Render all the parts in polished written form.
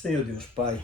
Senhor Deus Pai,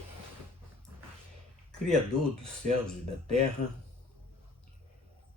Criador dos céus e da terra,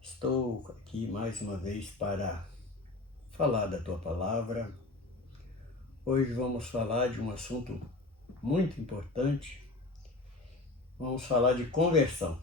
estou aqui mais uma vez para falar da Tua Palavra. Hoje vamos falar de um assunto muito importante. Vamos falar de conversão.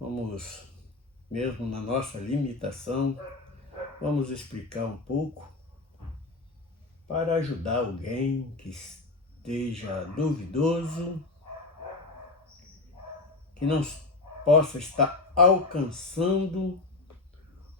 Vamos, mesmo na nossa limitação, vamos explicar um pouco para ajudar alguém que esteja duvidoso, que não possa estar alcançando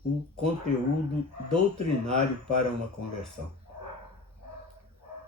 o conteúdo doutrinário para uma conversão.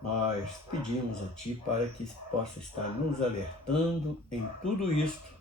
Nós pedimos a Ti para que possa estar nos alertando em tudo isto,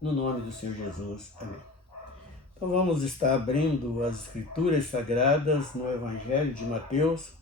no nome do Senhor Jesus. Amém. Então vamos estar abrindo as Escrituras Sagradas no Evangelho de Mateus,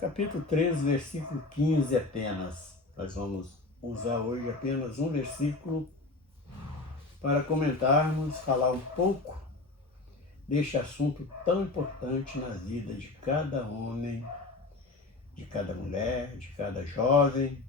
capítulo 13, versículo 15 apenas. Nós vamos usar hoje apenas um versículo para comentarmos, falar um pouco deste assunto tão importante na vida de cada homem, de cada mulher, de cada jovem,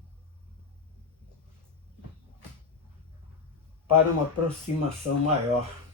para uma aproximação maior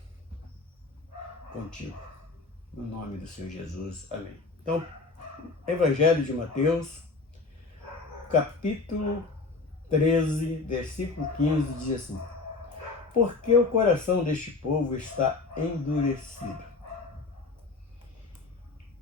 contigo. No nome do Senhor Jesus. Amém. Então, Evangelho de Mateus, capítulo 13, versículo 15, diz assim: porque o coração deste povo está endurecido,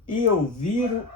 e ouviram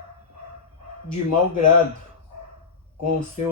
de mau grado com seus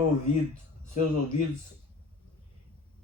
ouvidos,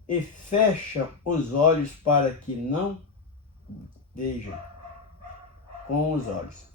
e fecham os olhos para que não vejam com os olhos,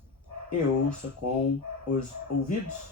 e ouçam com os ouvidos,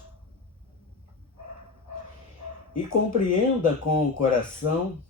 e compreenda com o coração,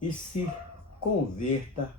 e se converta,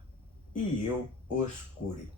e eu os cure.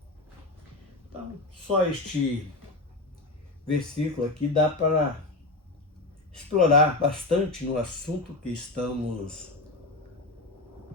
Então, só este versículo aqui dá para explorar bastante no assunto que estamos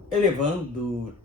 elevando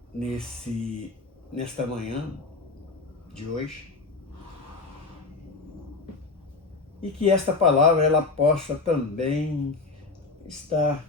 nesta manhã de hoje. E que esta palavra ela possa também estar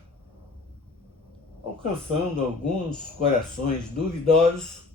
alcançando alguns corações duvidosos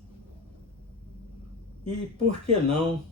e, por que não,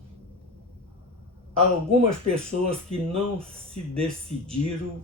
algumas pessoas que não se decidiram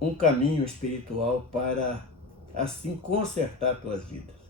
um caminho espiritual para assim consertar tuas vidas.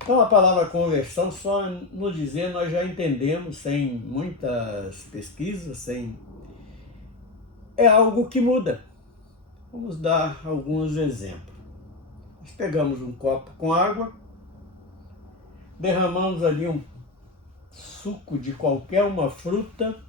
Então a palavra conversão, só no dizer, nós já entendemos, sem muitas pesquisas, é algo que muda. Vamos dar alguns exemplos. Nós pegamos um copo com água, derramamos ali um suco de qualquer uma fruta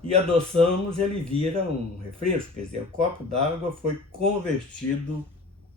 e adoçamos, ele vira um refresco. Quer dizer, o copo d'água foi convertido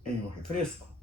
em um refresco.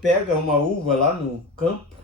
Pega uma uva lá no campo,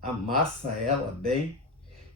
amassa ela bem,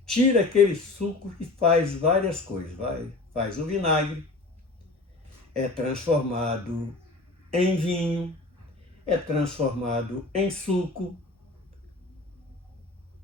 tira aquele suco e faz várias coisas. Faz o vinagre, é transformado em vinho, é transformado em suco.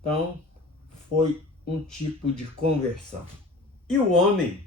Então, foi um tipo de conversão. E o homem,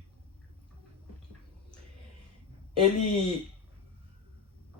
ele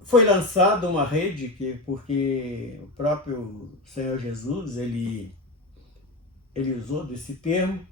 foi lançado uma rede, porque o próprio Senhor Jesus, ele usou desse termo,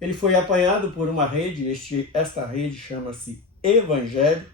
ele foi apanhado por uma rede, esta rede chama-se Evangelho,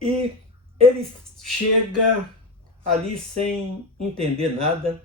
e ele chega ali sem entender nada,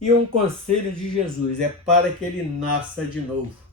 e um conselho de Jesus é para que ele nasça de novo.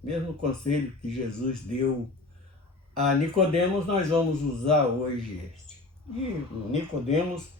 Mesmo conselho que Jesus deu a Nicodemos, nós vamos usar hoje este. E Nicodemos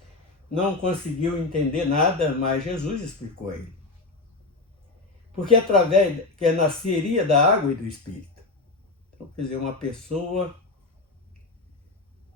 não conseguiu entender nada, mas Jesus explicou a ele. Porque através que nasceria da água e do Espírito. Então, quer dizer, uma pessoa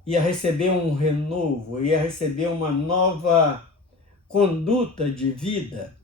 ia receber um renovo, ia receber uma nova conduta de vida.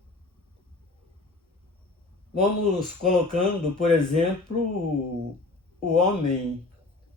Vamos colocando, por exemplo, o homem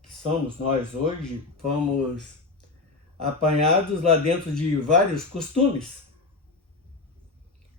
que somos nós hoje, vamos apanhados lá dentro de vários costumes,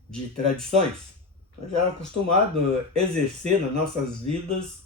de tradições. Nós éramos acostumados a exercer nas nossas vidas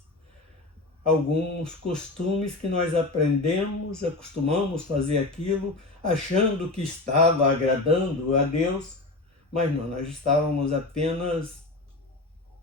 alguns costumes que nós aprendemos, acostumamos fazer aquilo, achando que estava agradando a Deus, mas não, nós estávamos apenas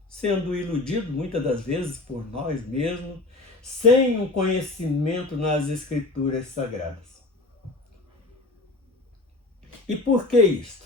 sendo iludidos muitas das vezes por nós mesmos, sem um conhecimento nas Escrituras Sagradas. E por que isto?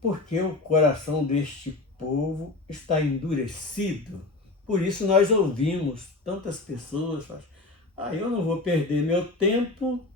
Porque o coração deste povo está endurecido. Por isso nós ouvimos tantas pessoas falar, eu não vou perder meu tempo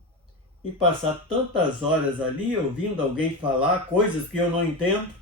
e passar tantas horas ali ouvindo alguém falar coisas que eu não entendo.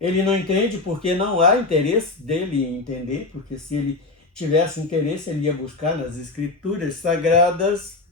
Ele não entende porque não há interesse dele em entender, porque se ele tivesse interesse, ele ia buscar nas Escrituras Sagradas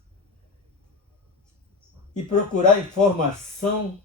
e procurar informação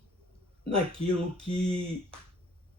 naquilo que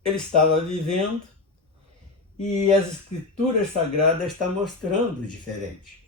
ele estava vivendo, e as Escrituras Sagradas estão mostrando diferente.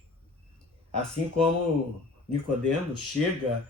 Assim como Nicodemos chega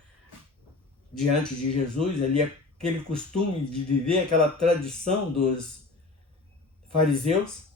diante de Jesus, ali aquele costume de viver aquela tradição dos fariseus,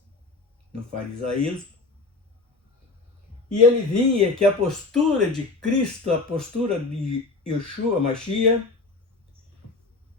no farisaísmo, e ele via que a postura de Cristo, a postura de Yeshua Mashiach,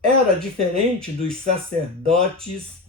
era diferente dos sacerdotes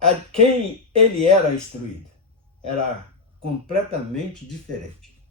a quem ele era instruído. Era completamente diferente.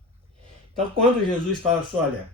Então, quando Jesus fala assim, olha,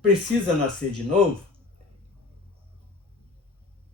precisa nascer de novo,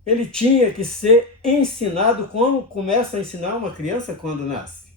ele tinha que ser ensinado como começa a ensinar uma criança quando nasce.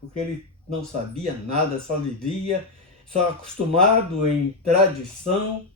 Porque ele não sabia nada, só vivia, só acostumado em tradição.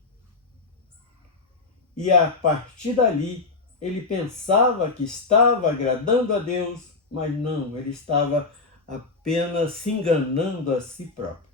E a partir dali, ele pensava que estava agradando a Deus, mas não, ele estava apenas se enganando a si próprio.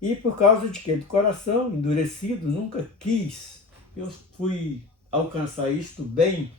E por causa de quê? Do coração endurecido, nunca quis. Eu fui alcançar isto bem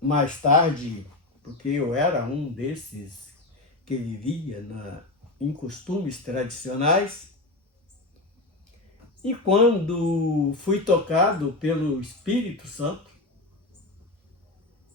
mais tarde, porque eu era um desses que vivia em costumes tradicionais. E quando fui tocado pelo Espírito Santo,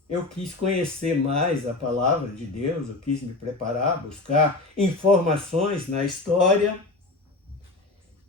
eu quis conhecer mais a palavra de Deus, eu quis me preparar, buscar informações na história.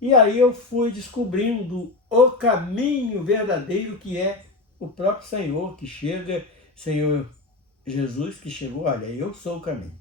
E aí eu fui descobrindo o caminho verdadeiro que é o próprio Senhor, que chega, Senhor Jesus, que chegou, olha, eu sou o caminho.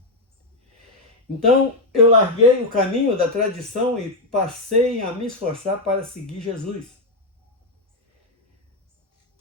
Então, eu larguei o caminho da tradição e passei a me esforçar para seguir Jesus.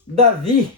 Davi,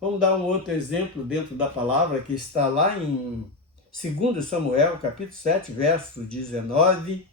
vamos dar um outro exemplo dentro da palavra que está lá em 2 Samuel, capítulo 7, verso 19,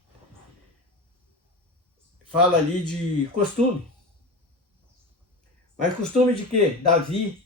fala ali de costume. Mas costume de quê? Davi,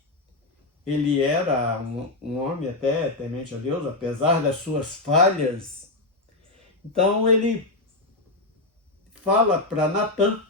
ele era um homem até temente a Deus, apesar das suas falhas. Então ele fala para Natã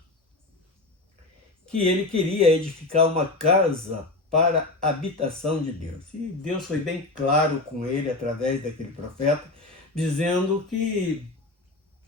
que ele queria edificar uma casa para a habitação de Deus. E Deus foi bem claro com ele através daquele profeta, dizendo que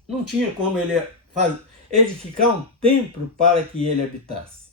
não tinha como ele edificar um templo para que ele habitasse.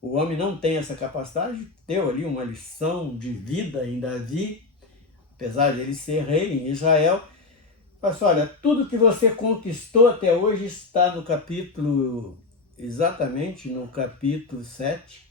O homem não tem essa capacidade, deu ali uma lição de vida em Davi, apesar de ele ser rei em Israel. Mas olha, tudo que você conquistou até hoje está no capítulo, exatamente no capítulo 7.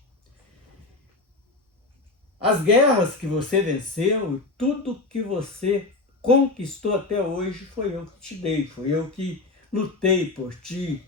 As guerras que você venceu, tudo que você conquistou até hoje, foi eu que te dei, foi eu que lutei por ti.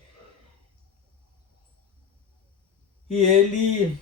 E ele,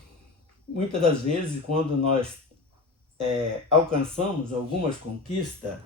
muitas das vezes, quando nós alcançamos algumas conquistas,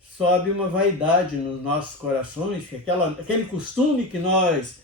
sobe uma vaidade nos nossos corações, que aquele costume que nós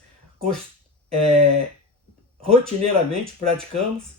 rotineiramente praticamos,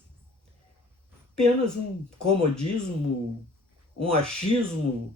apenas um comodismo, um achismo,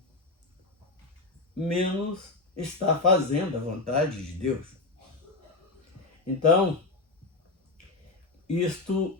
menos está fazendo a vontade de Deus. Então, isto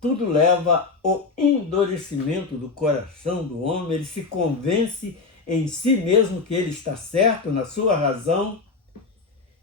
tudo leva ao endurecimento do coração do homem, ele se convence em si mesmo que ele está certo na sua razão,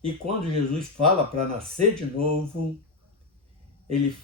e quando Jesus fala para nascer de novo, ele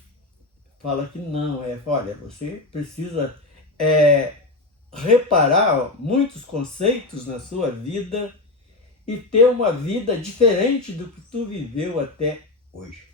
fala que não, olha, você precisa reparar muitos conceitos na sua vida e ter uma vida diferente do que tu viveu até hoje.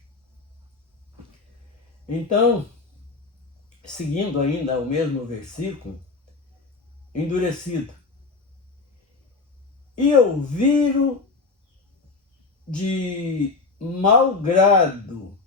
Então, seguindo ainda o mesmo versículo, endurecido. E ouviram de mau grado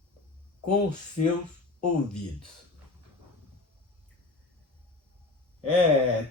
com os seus ouvidos.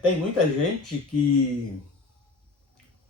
Tem muita gente que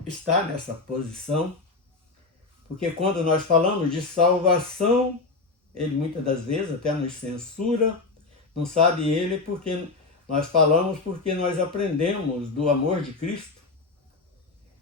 está nessa posição, porque quando nós falamos de salvação, ele muitas das vezes até nos censura, não sabe ele porque nós falamos porque nós aprendemos do amor de Cristo.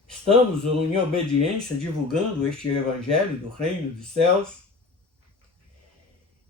Estamos em obediência divulgando este evangelho do reino dos céus.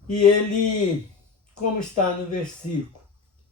E ele, como está no versículo,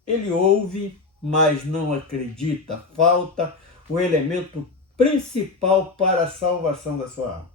ele ouve, mas não acredita. Falta o elemento principal para a salvação da sua alma,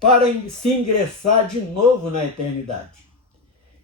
para se ingressar de novo na eternidade.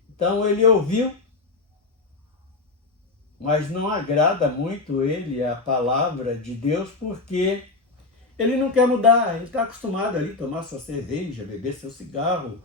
Então ele ouviu, mas não agrada muito ele a palavra de Deus, porque ele não quer mudar, ele está acostumado ali a tomar sua cerveja, beber seu cigarro,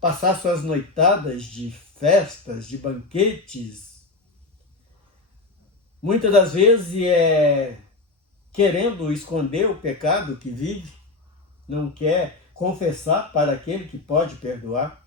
passar suas noitadas de festas, de banquetes. Muitas das vezes querendo esconder o pecado que vive, não quer confessar para aquele que pode perdoar.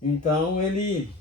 Então ele,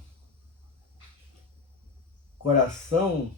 coração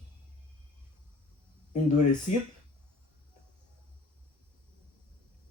endurecido,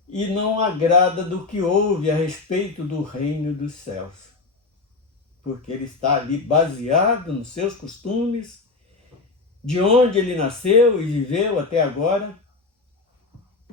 e não agrada do que ouve a respeito do reino dos céus, porque ele está ali baseado nos seus costumes, de onde ele nasceu e viveu até agora,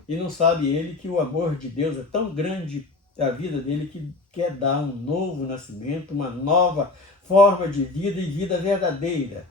e não sabe ele que o amor de Deus é tão grande a vida dele que quer dar um novo nascimento, uma nova forma de vida e vida verdadeira.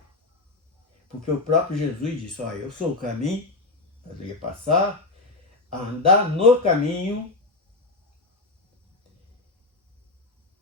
Porque o próprio Jesus disse, eu sou o caminho, fazer passar, a andar no caminho,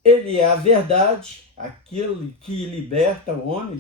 ele é a verdade, aquele que liberta o homem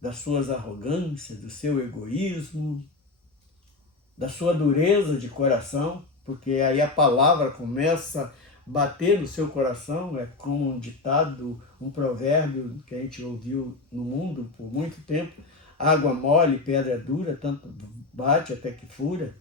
das suas arrogâncias, do seu egoísmo, da sua dureza de coração, porque aí a palavra começa a bater no seu coração, é como um ditado, um provérbio que a gente ouviu no mundo por muito tempo, água mole, pedra dura, tanto bate até que fura.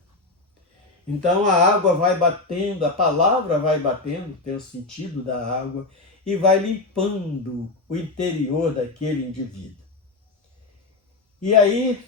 Então a água vai batendo, a palavra vai batendo, tem o sentido da água, e vai limpando o interior daquele indivíduo. E aí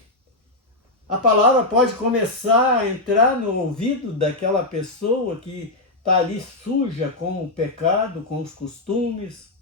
a palavra pode começar a entrar no ouvido daquela pessoa que está ali suja com o pecado, com os costumes,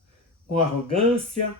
com arrogância.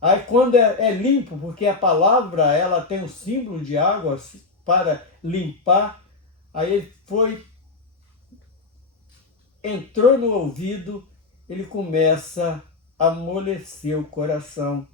Aí quando é limpo, porque a palavra ela tem o símbolo de água para limpar, aí ele entrou no ouvido, ele começa a amolecer o coração.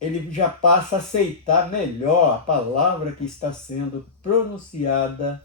Ele já passa a aceitar melhor a palavra que está sendo pronunciada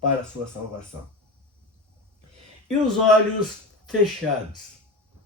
para a sua salvação. E os olhos fechados,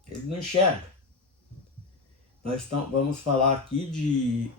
ele não enxerga. Nós vamos falar aqui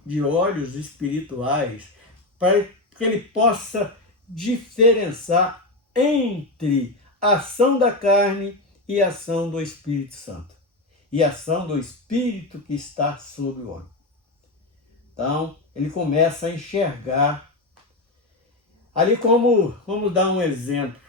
de olhos espirituais, para que ele possa diferenciar entre a ação da carne e a ação do Espírito Santo. E a ação do Espírito que está sobre o homem. Então, ele começa a enxergar. Ali vamos dar um exemplo.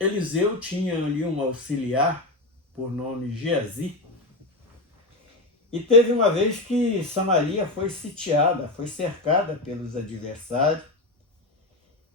Eliseu tinha ali um auxiliar, por nome Geazi, e teve uma vez que Samaria foi sitiada, foi cercada pelos adversários.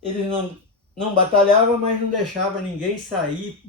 Ele não batalhava, mas não deixava ninguém sair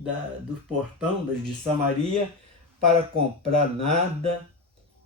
do portão de Samaria para comprar nada,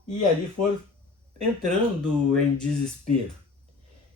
e ali foi entrando em desespero.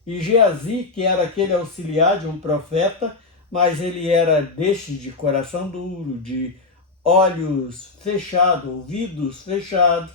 E Geazi, que era aquele auxiliar de um profeta, mas ele era destes de coração duro, de olhos fechados, ouvidos fechados.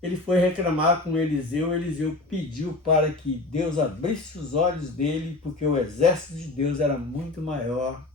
Ele foi reclamar com Eliseu, Eliseu pediu para que Deus abrisse os olhos dele, porque o exército de Deus era muito maior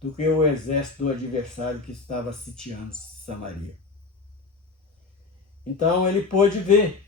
do que o exército do adversário que estava sitiando Samaria. Então ele pôde ver.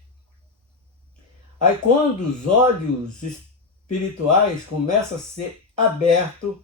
Aí quando os olhos espirituais começam a ser abertos,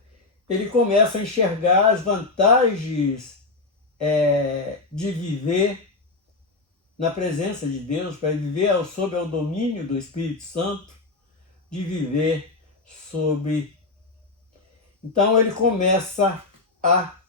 ele começa a enxergar as vantagens de viver na presença de Deus, para viver sob o domínio do Espírito Santo, de viver sobre... Então ele começa a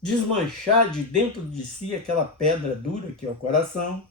desmanchar de dentro de si aquela pedra dura que é o coração.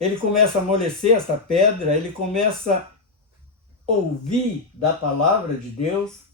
Ele começa a amolecer essa pedra, ele começa a ouvir da palavra de Deus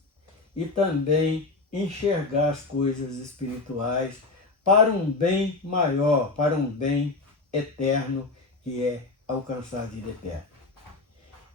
e também enxergar as coisas espirituais para um bem maior, para um bem eterno, que é alcançar a vida eterna.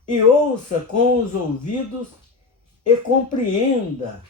E ouça com os ouvidos e compreenda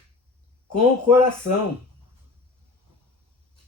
com o coração.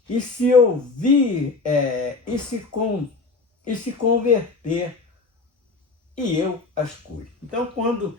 E se ouvir e se converter, e eu as cure. Então, quando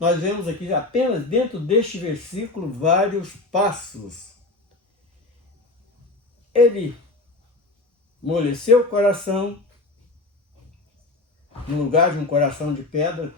nós vemos aqui apenas dentro deste versículo vários passos, ele amoleceu o coração, no lugar de um coração de pedra,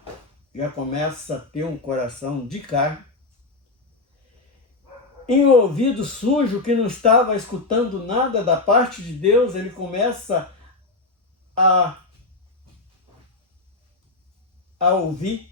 já começa a ter um coração de carne. Em ouvido sujo, que não estava escutando nada da parte de Deus, ele começa a ouvir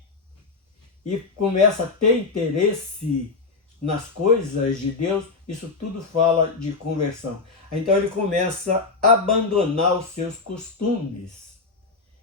e começa a ter interesse nas coisas de Deus. Isso tudo fala de conversão. Então ele começa a abandonar os seus costumes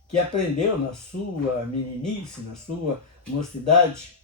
que aprendeu na sua meninice, na sua mocidade.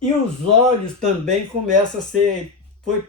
E os olhos também começam a ser... Foi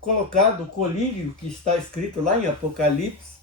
colocado o colírio que está escrito lá em Apocalipse.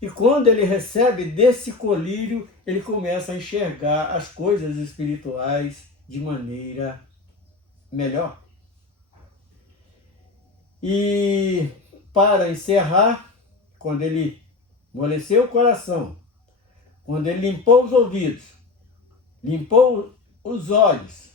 E quando ele recebe desse colírio, ele começa a enxergar as coisas espirituais de maneira melhor. E para encerrar, quando ele amoleceu o coração, quando ele limpou os ouvidos, limpou os olhos,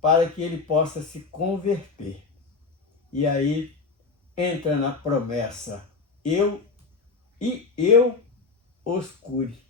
para que ele possa se converter. E aí entra na promessa, eu os cure.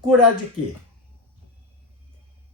Curar de quê?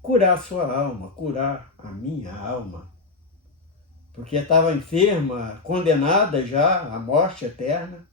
Curar a sua alma, curar a minha alma. Porque estava enferma, condenada já à morte eterna.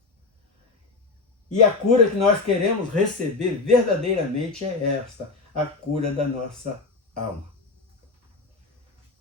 E a cura que nós queremos receber verdadeiramente é esta, a cura da nossa alma.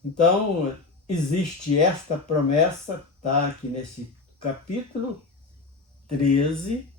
Então, existe esta promessa, está aqui nesse capítulo 13,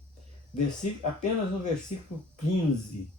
apenas no versículo 15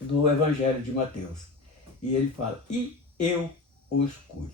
do Evangelho de Mateus. E ele fala, e eu os cure.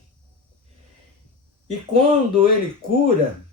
E quando ele cura,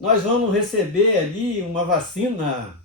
nós vamos receber ali uma vacina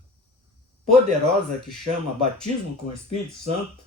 poderosa que chama batismo com o Espírito Santo,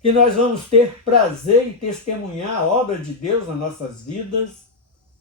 que nós vamos ter prazer em testemunhar a obra de Deus nas nossas vidas.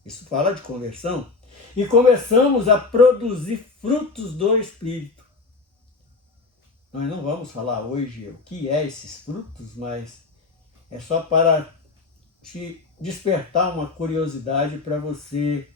Isso fala de conversão. E começamos a produzir frutos do Espírito. Nós não vamos falar hoje o que é esses frutos, mas é só para te despertar uma curiosidade para você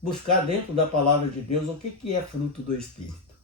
buscar dentro da palavra de Deus o que é fruto do Espírito.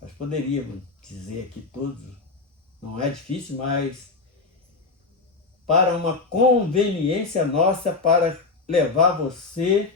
Nós poderíamos dizer aqui todos, não é difícil, mas para uma conveniência nossa, para levar você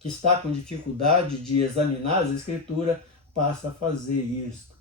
que está com dificuldade de examinar as Escrituras, passa a fazer isso.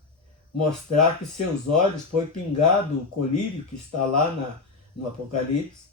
Mostrar que seus olhos foi pingado o colírio que está lá no Apocalipse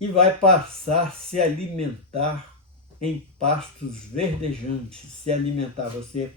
e vai passar a se alimentar em pastos verdejantes. Se alimentar, você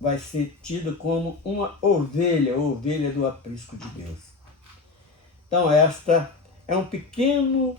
vai ser tido como uma ovelha do aprisco de Deus. Então esta é um pequeno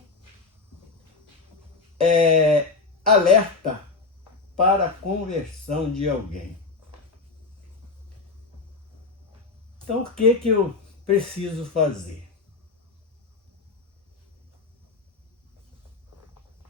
alerta para a conversão de alguém. Então, o que que eu preciso fazer?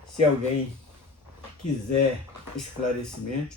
Se alguém quiser esclarecimento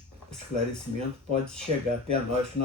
pode chegar até nós, que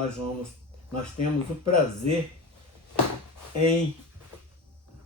nós temos o prazer em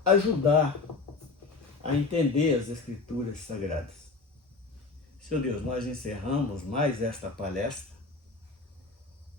ajudar a entender as Escrituras Sagradas. Senhor Deus, nós encerramos mais esta palestra,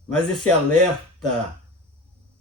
mas esse alerta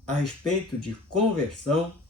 a respeito de conversão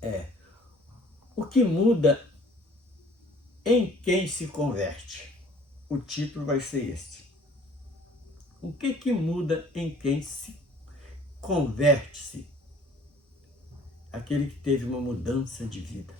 é o que muda em quem se converte. O título vai ser este. O que muda em quem se converte-se? Aquele que teve uma mudança de vida.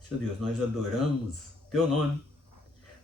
Senhor Deus, nós adoramos Teu nome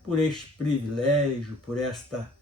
por este privilégio, por esta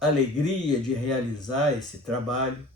alegria de realizar esse trabalho.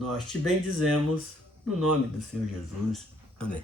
Nós te bendizemos no nome do Senhor Jesus. Amém.